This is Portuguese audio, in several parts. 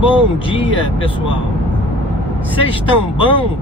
Bom dia, pessoal. Vocês estão bom?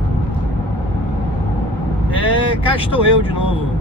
Cá estou eu de novo,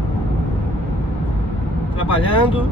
trabalhando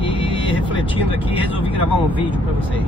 e refletindo aqui. Resolvi gravar um vídeo para vocês.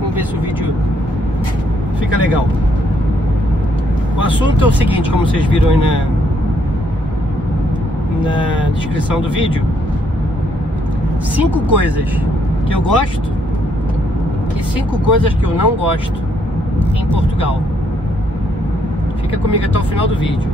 Vamos ver se o vídeo fica legal. O assunto é o seguinte, como vocês viram aí na descrição do vídeo: 5 coisas que eu gosto e 5 coisas que eu não gosto em Portugal. Fica comigo até o final do vídeo.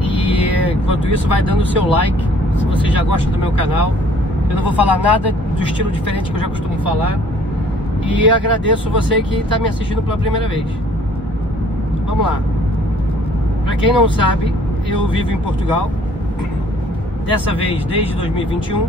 E enquanto isso, vai dando o seu like se você já gosta do meu canal. Eu não vou falar nada do estilo diferente que eu já costumo falar. E agradeço você que está me assistindo pela primeira vez. Vamos lá. Para quem não sabe, eu vivo em Portugal. Dessa vez desde 2021.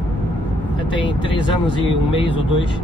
Já tem 3 anos e 1 mês ou 2.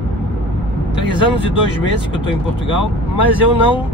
3 anos e 2 meses que eu estou em Portugal. Mas eu não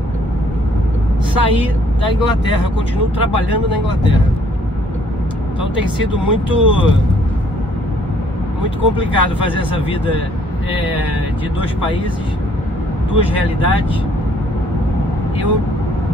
saí da Inglaterra, eu continuo trabalhando na Inglaterra. Então tem sido muito complicado fazer essa vida de 2 países, 2 realidades. Eu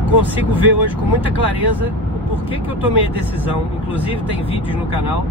consigo ver hoje com muita clareza o porquê que eu tomei a decisão. Inclusive tem vídeos no canal,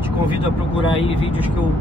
te convido a procurar aí vídeos que eu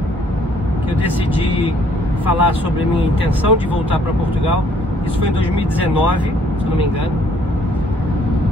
decidi falar sobre a minha intenção de voltar para Portugal. Isso foi em 2019, se eu não me engano.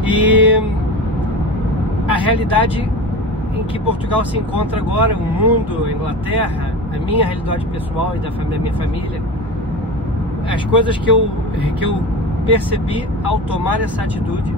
E a realidade em que Portugal se encontra agora, o mundo, a Inglaterra, a minha realidade pessoal e da minha família, as coisas que eu percebi ao tomar essa atitude,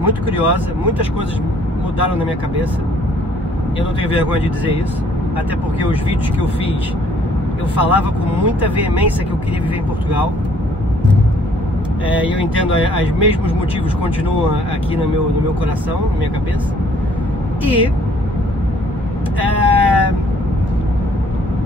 muito curiosa, muitas coisas mudaram na minha cabeça. Eu não tenho vergonha de dizer isso, até porque os vídeos que eu fiz, eu falava com muita veemência que eu queria viver em Portugal. Eu entendo, os mesmos motivos continuam aqui no meu coração, na minha cabeça. E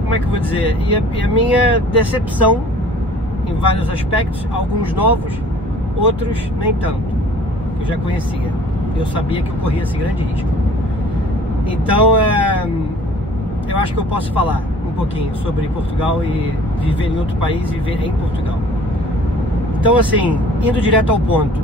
como é que eu vou dizer? E a minha decepção em vários aspectos, alguns novos, outros nem tanto. Eu já conhecia, eu sabia que eu corria esse grande risco. Então eu acho que eu posso falar um pouquinho sobre Portugal e viver em outro país e viver em Portugal. Então, assim, indo direto ao ponto,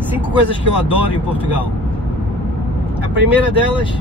5 coisas que eu adoro em Portugal. A primeira delas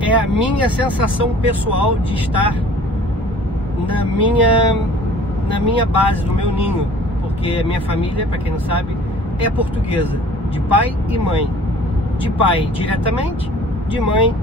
é a minha sensação pessoal de estar na minha base, no meu ninho. Porque a minha família, para quem não sabe, é portuguesa, de pai e mãe. De pai diretamente, de mãe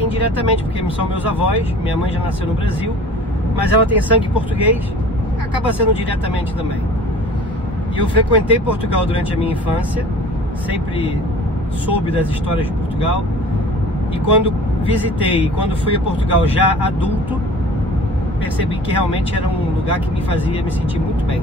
indiretamente, porque são meus avós. Minha mãe já nasceu no Brasil, mas ela tem sangue português, acaba sendo diretamente também. E eu frequentei Portugal durante a minha infância, sempre soube das histórias de Portugal, e quando visitei, quando fui a Portugal já adulto, percebi que realmente era um lugar que me fazia me sentir muito bem.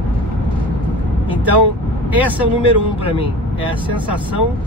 Então, esse é o número 1 para mim, é a sensação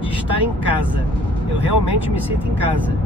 de estar em casa. Eu realmente me sinto em casa.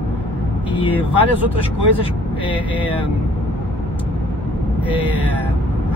E várias outras coisas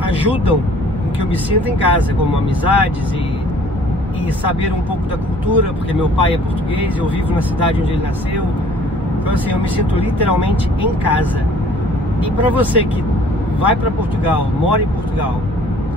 ajudam com que eu me sinta em casa, como amizades e saber um pouco da cultura, porque meu pai é português, eu vivo na cidade onde ele nasceu. Então, assim, eu me sinto literalmente em casa. E para você que vai para Portugal, mora em Portugal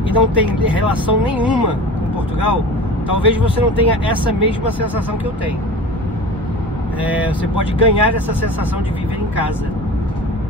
e não tem relação nenhuma com Portugal, talvez você não tenha essa mesma sensação que eu tenho. Você pode ganhar essa sensação de viver em casa,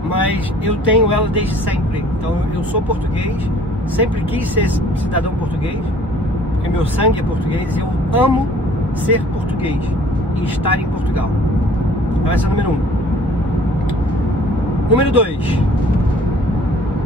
mas eu tenho ela desde sempre. Então eu sou português, sempre quis ser cidadão português, porque meu sangue é português, e eu amo ser português e estar em Portugal. Então esse é o número 1. Número 2,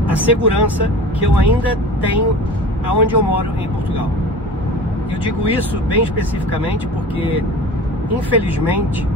a segurança que eu ainda tenho aonde eu moro em Portugal. Eu digo isso bem especificamente porque, infelizmente,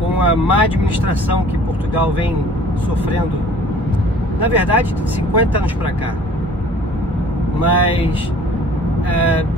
com a má administração que Portugal vem sofrendo, na verdade, de 50 anos para cá, mas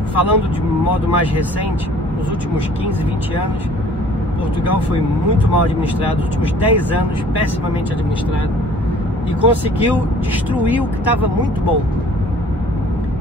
falando de modo mais recente, nos últimos 15, 20 anos, Portugal foi muito mal administrado, nos últimos 10 anos, pessimamente administrado, e conseguiu destruir o que estava muito bom.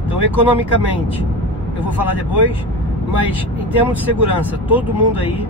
Então, economicamente, eu vou falar depois, mas em termos de segurança, todo mundo aí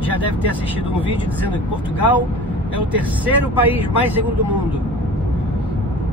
já deve ter assistido um vídeo dizendo que Portugal é o 3º país mais seguro do mundo.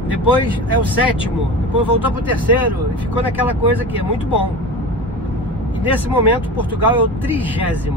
depois é o 7º, depois voltou para o 3º e ficou naquela coisa que é muito bom. E nesse momento Portugal é o 30º.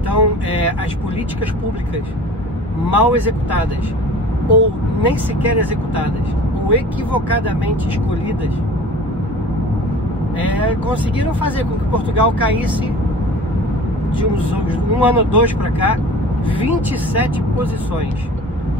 Então as políticas públicas mal executadas, ou nem sequer executadas, ou equivocadamente escolhidas, conseguiram fazer com que Portugal caísse de um ano ou dois para cá 27 posições.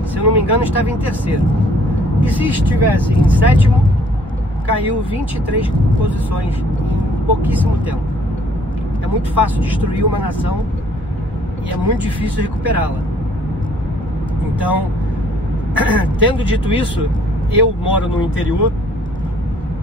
Se eu não me engano, estava em 3º. E se estivesse em 7º, caiu 23 posições em pouquíssimo tempo. É muito fácil destruir uma nação e é muito difícil recuperá-la. Então, tendo dito isso, eu moro no interior,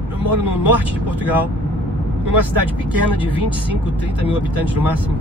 eu moro no norte de Portugal, numa cidade pequena de 25, 30 mil habitantes no máximo.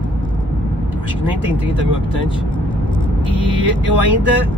Acho que nem tem 30 mil habitantes. E eu ainda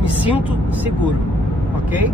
me sinto seguro, ok?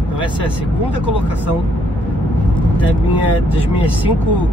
Então essa é a segunda colocação das 5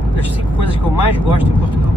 coisas que eu mais gosto em Portugal.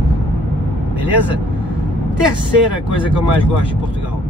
Beleza? Terceira coisa que eu mais gosto de Portugal,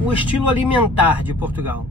o estilo alimentar de Portugal.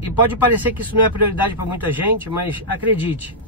E pode parecer que isso não é prioridade para muita gente, mas acredite,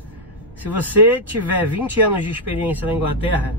se você tiver 20 anos de experiência na Inglaterra,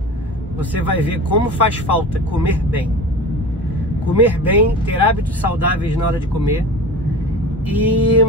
você vai ver como faz falta comer bem. Comer bem, ter hábitos saudáveis na hora de comer, e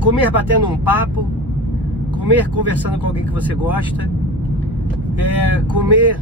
comer batendo um papo, comer conversando com alguém que você gosta, comer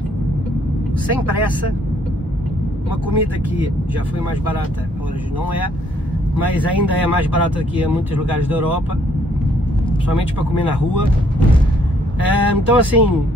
sem pressa, uma comida que já foi mais barata, hoje não é, mas ainda é mais barata que em muitos lugares da Europa, principalmente para comer na rua. Então assim,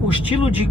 o estilo de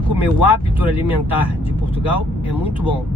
comer, o hábito alimentar de Portugal é muito bom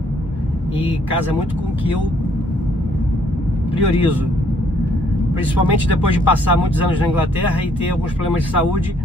e casa muito com o que eu priorizo, principalmente depois de passar muitos anos na Inglaterra e ter alguns problemas de saúde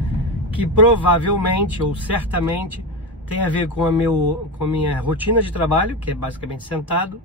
que provavelmente ou certamente tem a ver com a minha rotina de trabalho, que é basicamente sentado,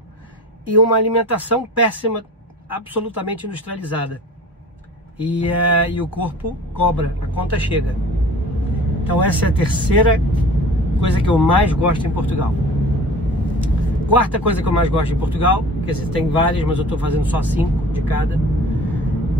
e uma alimentação péssima, absolutamente industrializada. E o corpo cobra, a conta chega. Então essa é a terceira coisa que eu mais gosto em Portugal. Quarta coisa que eu mais gosto em Portugal, que tem várias, mas eu estou fazendo só 5 de cada,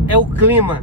é o clima.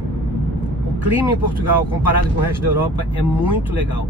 O clima em Portugal, comparado com o resto da Europa, é muito legal.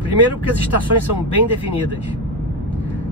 Primeiro, porque as estações são bem definidas.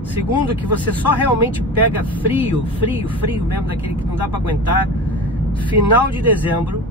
Segundo, que você só realmente pega frio mesmo, daquele que não dá para aguentar, final de dezembro,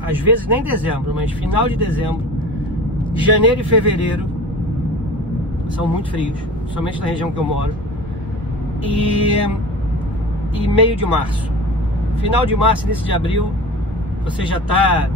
às vezes nem dezembro, mas final de dezembro, janeiro e fevereiro são muito frios, somente na região que eu moro, e meio de março. Final de março, início de abril, você já está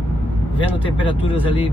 vendo temperaturas ali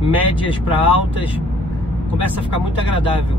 médias para altas, começa a ficar muito agradável.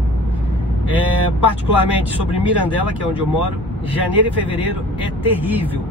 Particularmente sobre Mirandela, que é onde eu moro, janeiro e fevereiro é terrível.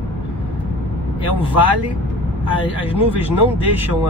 É um vale, as nuvens não deixam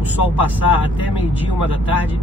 o sol passar até meio-dia, 1 da tarde.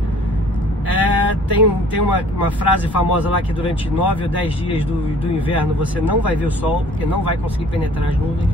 Tem uma frase famosa lá que durante 9 ou 10 dias do inverno você não vai ver o sol, porque não vai conseguir penetrar as nuvens.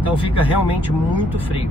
Então fica realmente muito frio.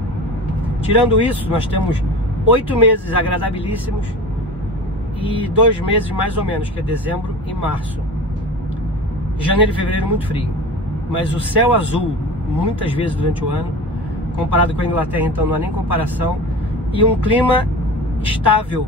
Tirando isso, nós temos 8 meses agradabilíssimos e 2 meses mais ou menos, que é dezembro e março. Janeiro e fevereiro muito frio, mas o céu azul muitas vezes durante o ano, comparado com a Inglaterra, então não há nem comparação, e um clima estável.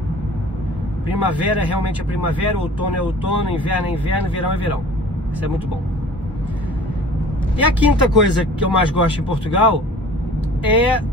Primavera realmente é primavera, outono é outono, inverno é inverno, verão é verão. Isso é muito bom. E a quinta coisa que eu mais gosto em Portugal é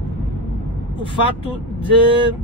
o fato de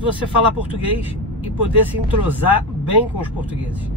você falar português e poder se entrosar bem com os portugueses.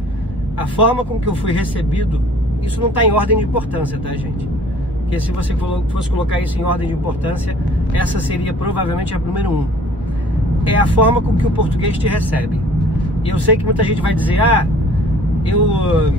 A forma com que eu fui recebido, isso não está em ordem de importância, tá, gente? Porque se você fosse colocar isso em ordem de importância, essa seria provavelmente a número 1. É a forma com que o português te recebe. E eu sei que muita gente vai dizer, eu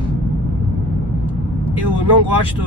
não gosto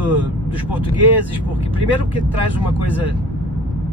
dos portugueses, porque primeiro que traz uma coisa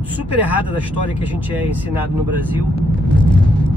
super errada da história que a gente é ensinado no Brasil,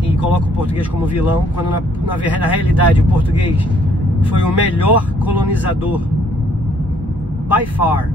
e coloca o português como vilão, quando na realidade o português foi o melhor colonizador, by far,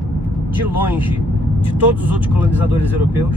de longe, de todos os outros colonizadores europeus.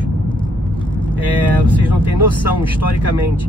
vocês não têm noção, historicamente,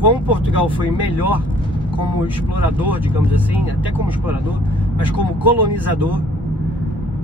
como Portugal foi melhor como explorador, digamos assim, até como explorador, mas como colonizador,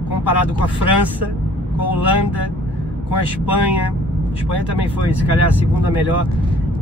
comparado com a França, com a Holanda, com a Espanha. A Espanha também foi, se calhar, a segunda melhor,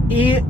e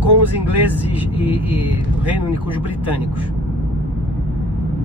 com os ingleses e o Reino Unido, com os britânicos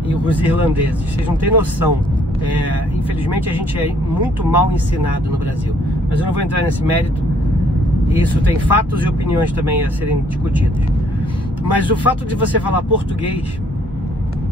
e os irlandeses. Vocês não têm noção. Infelizmente a gente é muito mal ensinado no Brasil, mas eu não vou entrar nesse mérito. Isso tem fatos e opiniões também a serem discutidas. Mas o fato de você falar português,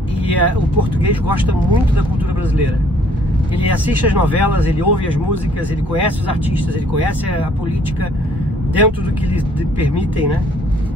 e o português gosta muito da cultura brasileira. Ele assiste as novelas, ele ouve as músicas, ele conhece os artistas, ele conhece a política dentro do que lhe permitem, né?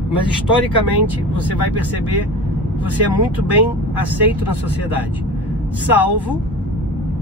Mas historicamente você vai perceber que você é muito bem aceito na sociedade, salvo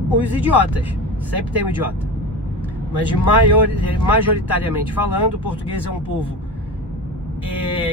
os idiotas. Sempre tem um idiota. Mas majoritariamente falando, o português é um povo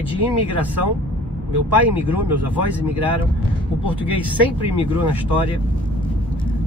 de imigração. Meu pai imigrou, meus avós imigraram. O português sempre imigrou na história,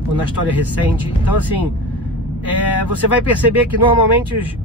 ou na história recente. Então, assim, você vai perceber que normalmente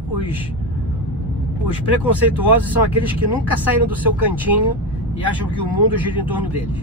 os preconceituosos são aqueles que nunca saíram do seu cantinho e acham que o mundo gira em torno deles.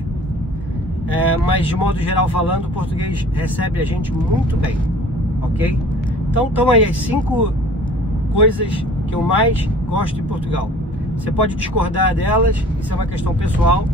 Mas, de modo geral falando, o português recebe a gente muito bem, ok? Então, toma aí as 5 coisas que eu mais gosto de Portugal. Você pode discordar delas, isso é uma questão pessoal,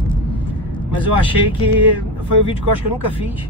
mas eu achei que foi um vídeo que eu acho que eu nunca fiz.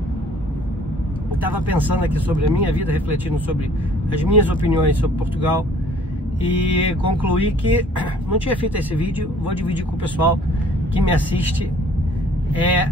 Eu estava pensando aqui sobre a minha vida, refletindo sobre as minhas opiniões sobre Portugal, e concluí que não tinha feito esse vídeo. Vou dividir com o pessoal que me assiste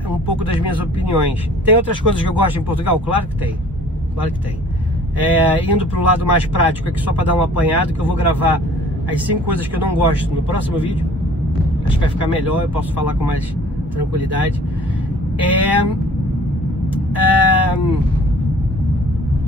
um pouco das minhas opiniões. Tem outras coisas que eu gosto em Portugal? Claro que tem, claro que tem. Indo para o lado mais prático aqui, só para dar um apanhado, que eu vou gravar as 5 coisas que eu não gosto no próximo vídeo. Acho que vai ficar melhor, eu posso falar com mais tranquilidade.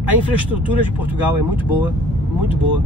A infraestrutura de Portugal é muito boa, muito boa.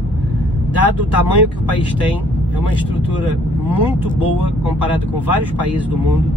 Dado o tamanho que o país tem, é uma estrutura muito boa comparado com vários países do mundo.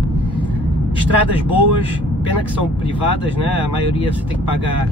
Estradas boas, pena que são privadas, né? A maioria você tem que pagar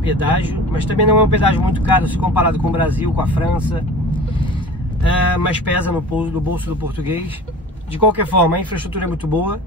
pedágio, mas também não é um pedágio muito caro se comparado com o Brasil, com a França. Mas pesa no bolso do português. De qualquer forma, a infraestrutura é muito boa.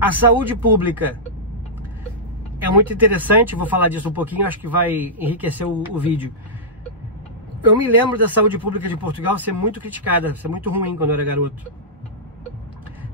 A saúde pública é muito interessante, vou falar disso um pouquinho, acho que vai enriquecer o vídeo. Eu me lembro da saúde pública de Portugal ser muito criticada, ser muito ruim quando eu era garoto.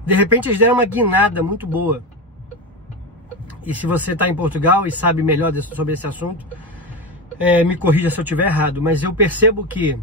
De repente eles deram uma guinada muito boa. E se você está em Portugal e sabe melhor sobre esse assunto, me corrija se eu estiver errado, mas eu percebo que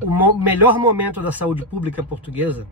o melhor momento da saúde pública portuguesa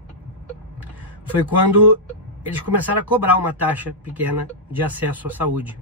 foi quando eles começaram a cobrar uma taxa pequena de acesso à saúde.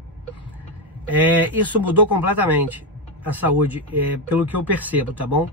Isso mudou completamente a saúde, pelo que eu percebo, tá bom?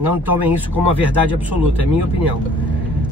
Não tomem isso como uma verdade absoluta, é minha opinião.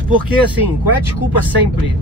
Porque, assim, qual é a desculpa sempre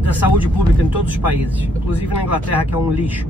da saúde pública em todos os países, inclusive na Inglaterra, que é um lixo?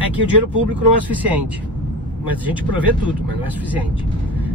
É que o dinheiro público não é suficiente. Mas a gente provê tudo, mas não é suficiente.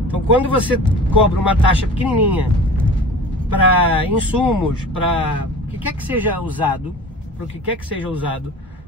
Então, quando você cobra uma taxa pequenininha para insumos, para o que quer que seja usado,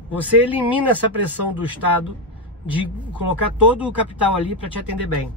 você elimina essa pressão do Estado de colocar todo o capital ali para te atender bem.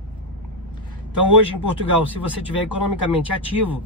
Então, hoje em Portugal, se você estiver economicamente ativo,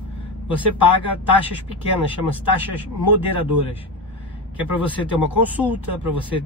você paga taxas pequenas, chama-se taxas moderadoras, que é para você ter uma consulta, para você,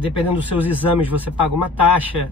dependendo dos seus exames, você paga uma taxa.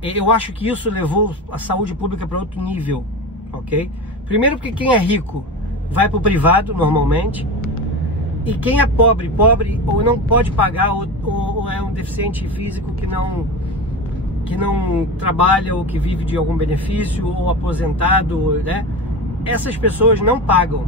Eu acho que isso levou a saúde pública para outro nível, ok? Primeiro porque quem é rico vai para o privado, normalmente, e quem é pobre ou não pode pagar, ou é um deficiente físico que não trabalha, ou que vive de algum benefício, ou aposentado, né? Essas pessoas não pagam.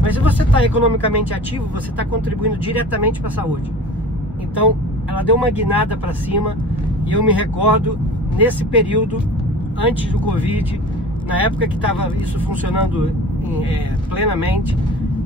Mas se você está economicamente ativo, você está contribuindo diretamente para a saúde. Então, ela deu uma guinada para cima, e eu me recordo, nesse período, antes do Covid, na época que estava isso funcionando plenamente,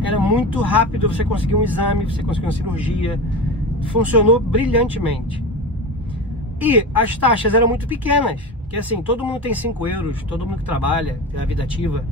era muito rápido você conseguir um exame, você conseguir uma cirurgia, funcionou brilhantemente. E as taxas eram muito pequenas, porque assim, todo mundo tem 5 euros, todo mundo que trabalha, tem a vida ativa,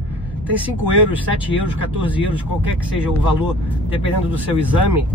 tem 5 euros, 7 euros, 14 euros, qualquer que seja o valor, dependendo do seu exame.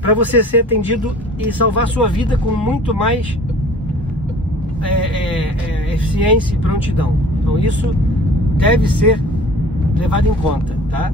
para você ser atendido e salvar sua vida com muito mais eficiência e prontidão. Então isso deve ser levado em conta, tá?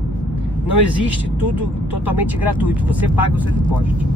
Não existe tudo totalmente gratuito, você paga os seus impostos.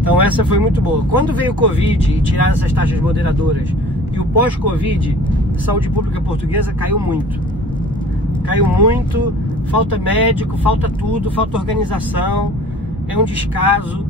Então essa foi muito boa. Quando veio o Covid e tiraram essas taxas moderadoras e o pós-Covid, a saúde pública portuguesa caiu muito. Caiu muito, falta médico, falta tudo, falta organização, é um descaso.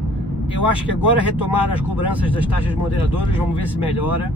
Eu acho que agora retomaram as cobranças das taxas moderadoras, vamos ver se melhora.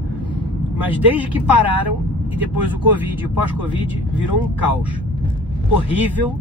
Mas desde que pararam, e depois do Covid e pós-Covid, virou um caos. Horrível.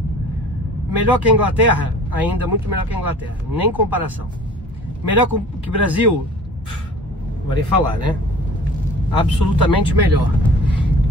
Melhor que a Inglaterra? Ainda muito melhor que a Inglaterra, nem comparação. Melhor que o Brasil? Não vou nem falar, né? Absolutamente melhor.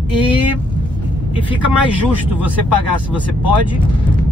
E fica mais justo você pagar se você pode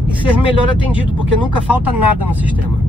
e ser melhor atendido, porque nunca falta nada no sistema.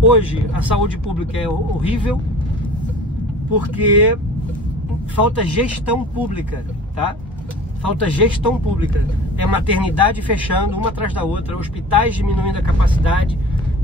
Hoje a saúde pública é horrível porque falta gestão pública, tá? Falta gestão pública. É maternidade fechando uma atrás da outra, hospitais diminuindo a capacidade,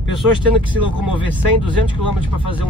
pessoas tendo que se locomover 100, 200 km para fazer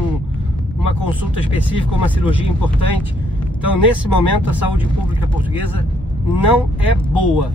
uma consulta específica, uma cirurgia importante. Então, nesse momento, a saúde pública portuguesa não é boa,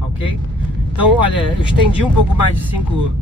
ok? Então, olha, eu estendi um pouco mais de 5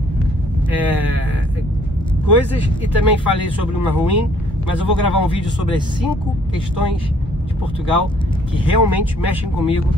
coisas e também falei sobre uma ruim, mas eu vou gravar um vídeo sobre as 5 questões de Portugal que realmente mexem comigo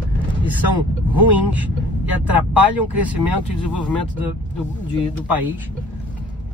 e são ruins e atrapalham o crescimento e desenvolvimento do país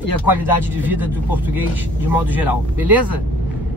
e a qualidade de vida do português de modo geral, beleza?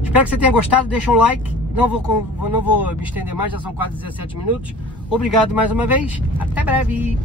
Espero que você tenha gostado, deixa um like, não vou me estender mais, já são quase 17 minutos. Obrigado mais uma vez, até breve!